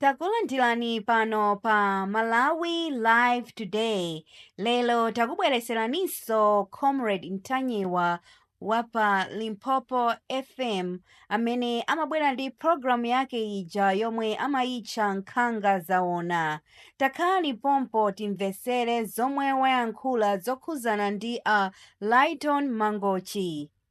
Takulandirani pano pa Malawi Live Today. Lelo takubwereseraninso Comrade Mtanyiwa wapa Limpopo FM amene amabwera ndi programu yake ija yomwe amayitcha Nkhanga Zaona. Takhani pompo timvesere zomwe wayankhula zokhuzana ndi a Lighton Mangochi.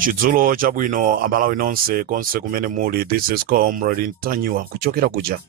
Chidzulo chabwino Amalawi nonse konse kumene muli. This is Comrade Mtanyiwa kuchokera kuja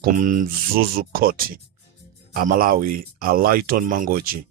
kumzuzu Court Amalawi. A Lighton Mangochi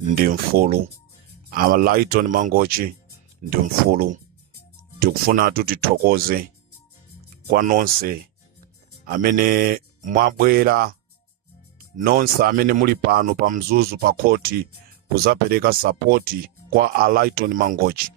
ndi mfulu. A Lighton Mangochi ndi mfulu. Tikufuna tithokoze kwa nonse amene mwabwera, nonse amene muli pano pa mzuzu pa court kuzapereka support kwa a Lighton Mangochi.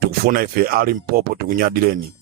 Tukufuna ife ali Limpopo tikunyadireni.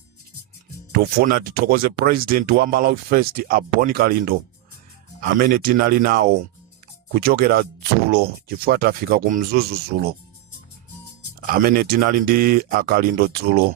Tukufuna tithokoze President wa Malawi First a Boni Kalindo amene tinali nawo kuchokera dzulo chifukwa tafika ku mzuzu dzulo, amene tinali ndi akalindo dzulo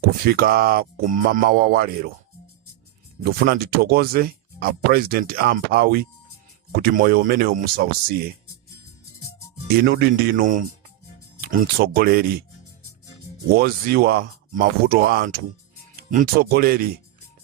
kufika kumama wa lero. Ndifuna ndithokoze a President amphawi kuti moyo umenewo musausiye. Inudi ndinu mtsogoleri woziwa mavuto a anthu, mtsogoleri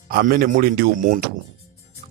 amene muli ndi umunthu,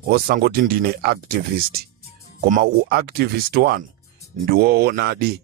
osangoti ndine activist, koma activist wanu ndi woonadi.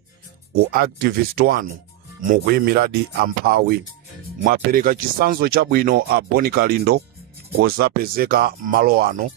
Activist wanu mukuyimiradi amphawi. Mwapereka chisanzo chabwino a Boni Kalindo kozapezeka malo ano,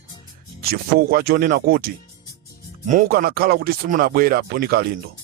chifukwa chonena kuti mukanakhala kuti simunabwera Boni Kalindo,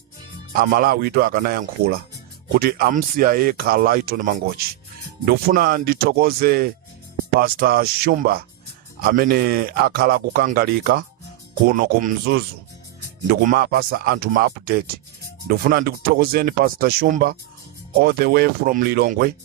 Amalawi ito akanayankhula kuti amsiya yekha Lighton Mangochi. Ndifuna ndithokoze Pastor Shumba amene akhala kukangalika kuno kumzuzu ndikumapasa anthu ma update. Ndifuna ndikuthokozeni Pastor Shumba all the way from Lilongwe,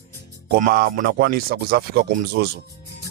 koma munakwanisa kuzafika kumzuzu.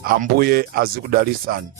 Ambuye azikudalisani.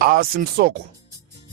Asimsoko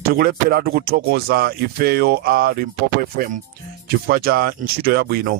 tikulephera tikuthokoza ifeyo a Limpopo FM chifukwa cha ntchito yabwino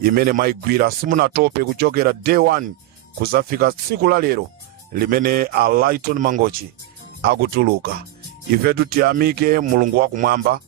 imene maigwira simunatope kuchokera day 1 kuzafika tsiku la lero limene a Lighton Mangochi akutuluka. Ifetu tiyamike Mulungu wakumwamba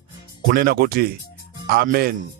kunena kuti amen,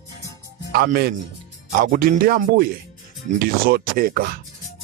amen. Akuti ndi Ambuye ndi zotheka.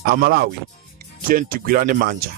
Amalawi tiye tigwirane manja.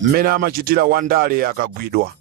Mmene amachitira wandale akagwidwa,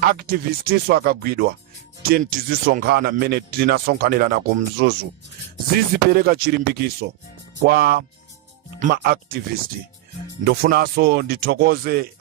activistiso akagwidwa, tiye tizisonkhana mmene tinasonkhanirana ku mzuzu. Zizipereka chilimbikiso kwa ma activist. Ndofunaso ndithokoze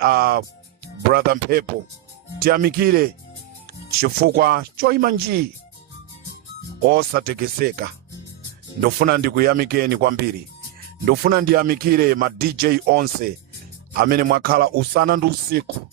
brother Mphepo, tiyamikire chifukwa choyima njii osatekeseka. Ndofuna ndikuyamikeni kwambiri. Ndofuna ndiyamikire ma DJ onse amene mwakhala usana ndi usiku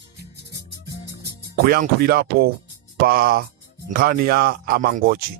kuyankhulirapo pa nkhani ya Amangochi.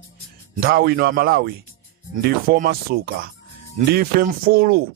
Nthawi ino Amalawi ndife masuka, ndife mfulu.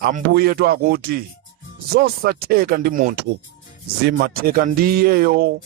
Ambuye to akuti zosatheka ndi munthu zimatheka ndi iyeyo.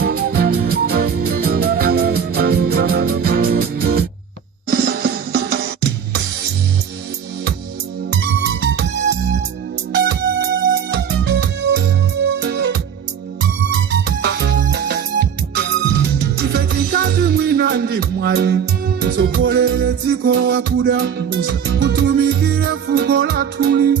Sokolele dziko wakuda musa kutumikire fuko la tuli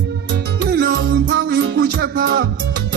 mwina umpawi kuchepa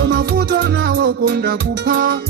mafuta nawo konda kupa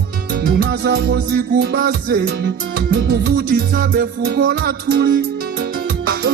nguna zako zikubazeni mukuvutitsa befuko la tuli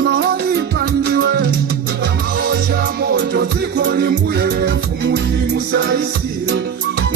maholi pandiwe mukamaosha moto dziko limbuye mfumuli musaisire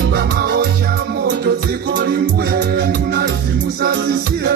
mukamaosha moto dziko limbuye nunazi musasisire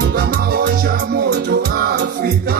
mukamaosha moto Afrika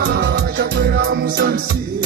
chakwera musamsiye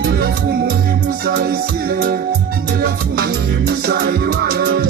ndiye mfumuli musaisire ndiye mfumuli musaiwale.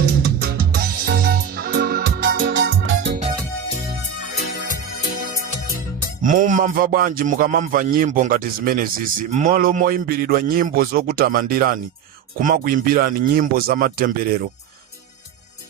Mumamva bwanji mukamamva nyimbo ngati zimene zizi? Mmalo moyimbiridwa nyimbo zokutamandirani kumakuyimbirani nyimbo za matemberero.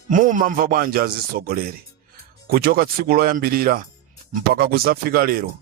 Mumamva bwanji azisogoleri? kuchoka tsiku loyambirira mpaka kuzafika lero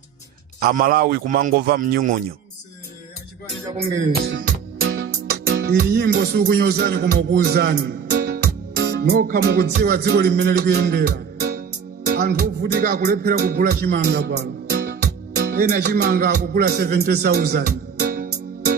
Amalawi kumangova mnyung'unyo. Achipani cha Kongeresi iyi nyimbo sukunyozani kumakuuzani nokha mukudziwa dziko limene likuyendera. Anthu ovutika akulephera kugula chimanga pano, ena chimanga akugula 70,000.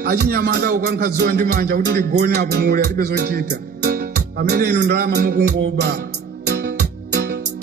Achinyamata ukankhadziwa ndi manja kuti ligone apumule alibe zochita, pamene inu ndalama mukungoba.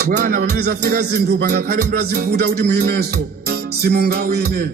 Bwana, pamene zafika zinthu pangakhale mndu azivuta kuti muyimenso simungawine,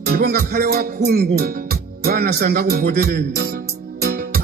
ndipo ngakhale wakhungu bwana sangakuvotereni.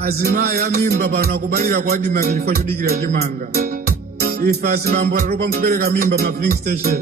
Azimayi amimba pano akubalira kuadima chifukwa chodikira chimanga. Ife asibambo tatopa mkupereka mimba ma filling station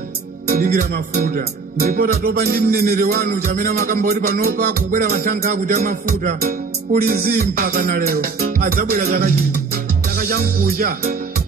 kudikira mafuta, ndipo tatopa ndi mneneri wanu chamene amakamba kuti panopa kubwera mathanka akuti amafuta kulizi mpaka na lero adzabwera chaka chamkucha.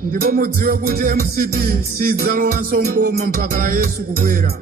Ndipo mudziwe kuti MCP sidzalowanso nkoma mpaka la Yesu kubwera.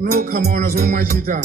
Nokha mwaona zomwe mwachita,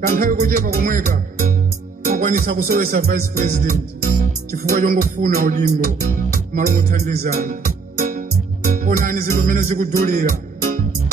kanthawi kochepa komweka mwakwanitsa kusowesa vice president chifukwa chongofuna udindo malo mothandizana. Onani zinthu zimene zikudulira.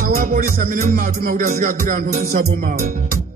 Awa apolisi amene mmatuma kuti azikagwira anthu otsutsa bomawo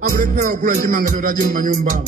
akulephera kugula chimanga choti adye m'manyumbamo,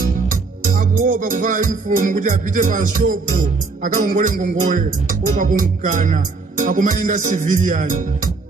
akuopa kuvala uniform kuti apite pa shopu akakongole ngongole opa kumkana akumayenda civilian.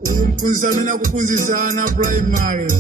Uyu mphunzitsi amene akuphunzitsa ana primary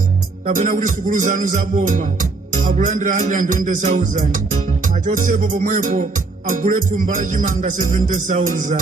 kapena kuti sukulu zanu za boma akulandira 120,000, achotsepo pomwepo agule thumba la chimanga 70,000,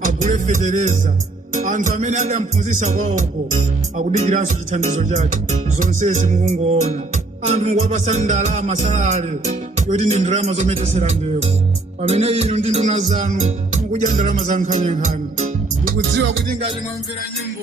agule fetereza. Anthu amene adamphunzitsa kwawoko akudikiranso chithandizo chake. Zonsezi mukungoona anthu mukuwapasa ndalama salale yoti ndi ndalama zometesera ndevu, pamene inu ndi nduna zanu mukudya ndalama za nkhaninkhani. Ndikudziwa kuti ngati mwamvera nyimbo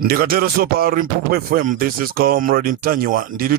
Ndikatero so pa Limpopo FM, this is Comrade Ntanyiwa. Ndili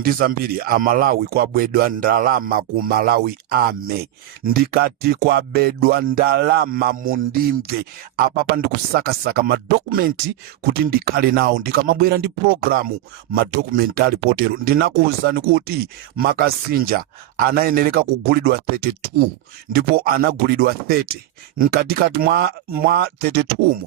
ndi zambiri Amalawi kwabedwa ndalama ku Malawi ame. Ndikati kwabedwa ndalama mundimve. Apapa ndikusakasaka madokumenti kuti ndikhale nawo ndikamabwera ndi programu madokumenti alipotero. Ndinakuwuzani kuti Makasinja anayenereka kugulidwa 32 ndipo anagulidwa 30. Nkatikati mwa 32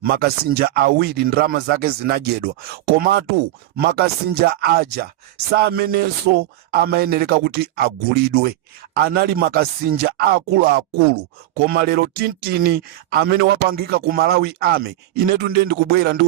Makasinja awiri ndrama zake zinadyedwa. Komatu Makasinja aja saamenenso amayenereka kuti agulidwe. Anali Makasinja akulu koma lero tintini amene wapangika ku Malawi ame. Inetu ndiye ndikubwera ndi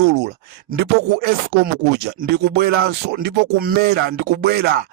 ulula ndipo ku Eskom kuja ndikubweranso, ndipo ku Mera ndikubwera,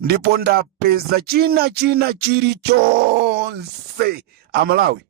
ndipo ndapeza china chilichonse. Amalawi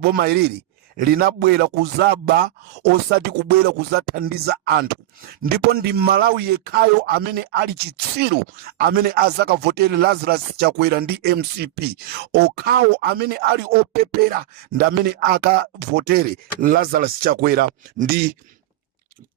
boma ilili linabwera kuzaba osati kubwera kuzathandiza anthu. Ndipo ndi Malawi yekhayo amene ali chitsiru amene azakavotere Lazarus Chakwera ndi MCP. Okhawo amene ali opepera ndi amene akavotere Lazarus Chakwera ndi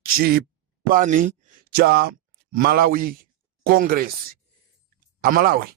chipani cha Malawi Congress. Amalawi,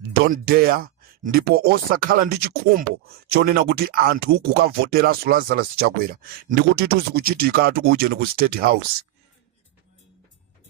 don't dare ndipo osakhala ndi chikhumbo chonena kuti anthu kukavotera Lazarus Chakwera. Ndikuti tuzikuchitika tukujeni ku State House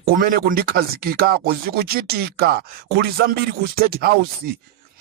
kumene kundikhazikikako zikuchitika kuli zambiri ku State House.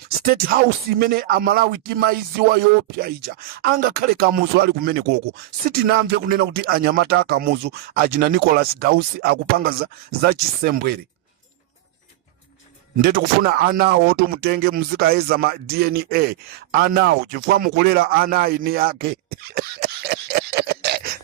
State House imene Amalawi timaiziwa yopya ija. Angakhale Kamuzu ali kumene koko sitinamve kunena kuti anyamata Kamuzu ajina Nicholas Dausi akupanga za chisembwere. Ndetu kufuna anawo tumutenge muzika eza ma DNA anawo chifukwa mukulera ana ini yake.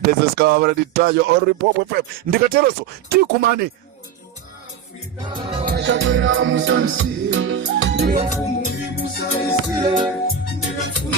This is Comrade Ntanyiwa on Limpopo FM. Ndikateroso tikumane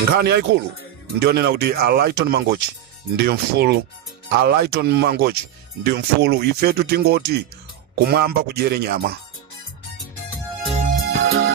nkhani yaikulu ndionena kuti Alaiton Mangochi ndi mfulu. Alaiton Mangochi ndi mfulu. Ifetu tingoti kumwamba kudyere nyama.